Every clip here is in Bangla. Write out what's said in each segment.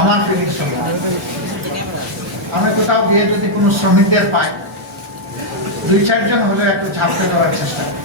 আমার ফিলিংস আমি কোথাও গিয়ে যদি কোনো শ্রমিকদের পাই, 2-4 জন হলে একটু ঝাঁপতে দেওয়ার চেষ্টা করি।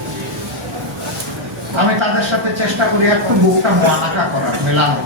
আমি তাদের সাথে চেষ্টা করি একটু বুকটা মোয়ানাকা করার, মেলানো।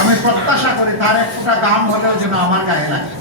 আমি প্রত্যাশা করি তার একটা গাম হলেও যেন আমার গায়ে লাগে,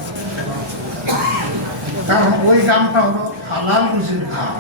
কারণ ওই গামটা হলো হালাল রুজির ঘাম।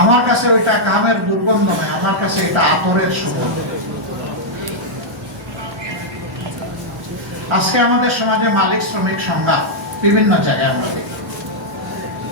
আমার কাছে ওইটা ঘামের দুর্গন্ধ নয়, আমার কাছে এটা আতরের সুগন্ধ। আজকে আমাদের সমাজে মালিক শ্রমিক সংঘাত বিভিন্ন জায়গায় আমরা দেখি,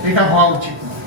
এটা হওয়া উচিত নয়।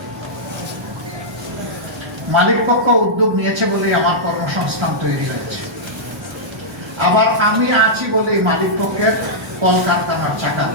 মালিক পক্ষ উদ্যোগ নিয়েছে বলেই আমার কর্মসংস্থান তৈরি হয়েছে, আবার আমি আছি বলেই মালিক পক্ষের কলকারখানার চাকা।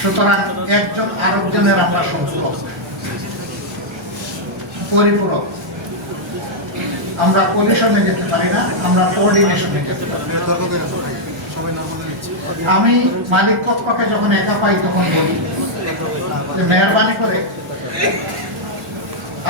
সুতরাং একজন আরেকজনের আমরা সম্পূরক, পরিপূরক। আমরা কোলিশনে যেতে পারি না, আমরা কোঅর্ডিনেশনে যেতে পারি। আমি মালিক পক্ষকে যখন একা পাই তখন বলি যে মেহরবানি করে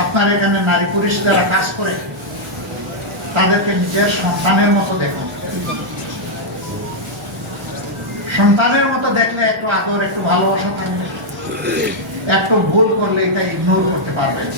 আপনার এখানে নারী পুরুষ যারা কাজ করে তাদেরকে নিজের সন্তানের মতো দেখুন। সন্তানের মতো দেখলে একটু আদর, একটু ভালোবাসা থাকবে। একটু ভুল করলে এটা ইগনোর করতে পারবেন।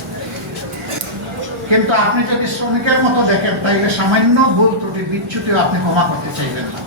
কিন্তু আপনি যদি শ্রমিকের মতো দেখেন, তাইলে সামান্য ভুল ত্রুটি বিচ্যুতিও আপনি ক্ষমা করতে চাইবেন না,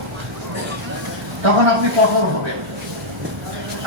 তখন আপনি কঠোর হবেন।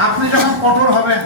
আপনি যখন কঠোর হবেন,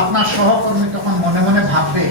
আপনার সহকর্মী তখন মনে মনে ভাববে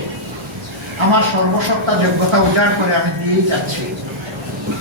আমার সর্বসত্তা যোগ্যতা উজাড় করে আমি দিয়েই যাচ্ছি,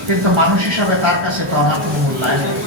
কিন্তু মানুষ হিসাবে তার কাছে তো আমার কোনো মূল্যায়ন নেই,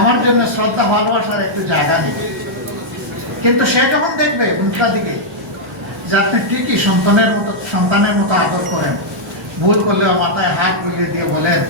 আমার জন্য শ্রদ্ধা ভালোবাসার একটু জায়গা নেই। কিন্তু সে যখন দেখবে উল্টা দিকে যে আপনি ঠিকই সন্তানের মতো আদর করেন, ভুল করলেও মাথায় হাত বুলিয়ে দিয়ে বলেন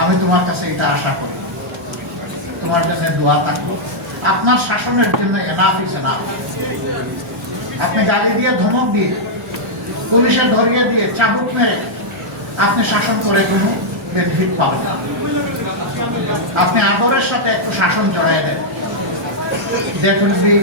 আমি তোমার কাছে এটা আশা করি, তোমার জন্য দোয়া থাকবো, আপনার শাসনের জন্য এনাফ ইজ এনাফ। আপনি গালি দিয়ে, ধমক দিয়ে, পুলিশে ধরিয়ে দিয়ে, চাবুক মেরে আপনি শাসন করে কোনো বেনিফিট পাবেন না। আপনি আদরের সাথে একটু শাসন জড়াই দেন, that will be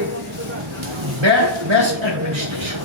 best administration.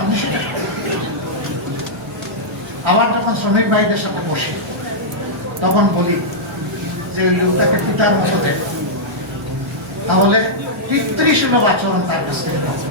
আপনি সেটা আবার যখন শ্রমিক ভাইদের সাথে বসি তখন বলি যে লোকটাকে পিতার মতো দেখো, তাহলে পিতৃসুলভ আচরণ তার কাছ থেকে পাবো।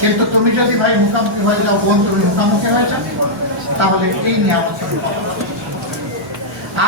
কিন্তু তুমি যদি ভাই মুখামুখি হয়ে যাও, বোন তুমি মুখামুখি হয়ে যাও, তাহলে এই নিয়ামত তুমি পাবো।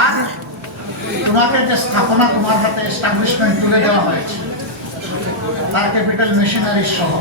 আর তোমাকে যে স্থাপনা তোমার হাতে এস্টাবলিশমেন্ট তুলে দেওয়া হয়েছে, তার ক্যাপিটাল মেশিনারি সহ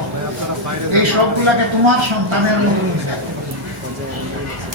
এই সবগুলাকে তোমার সন্তানের মতো দেখো,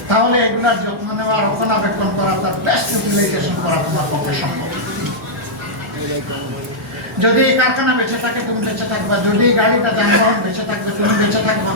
তাহলে এগুলার যত্ন নেওয়া, রক্ষণাবেক্ষণ করা, তার বেস্ট ইউটিলাইজেশন করা তোমার পক্ষে সম্ভব। যদি এই কারখানা বেঁচে থাকে তুমি বেঁচে থাকবা, যদি গাড়িটা যানবাহন বেঁচে থাকবে তুমি বেঁচে থাকবা।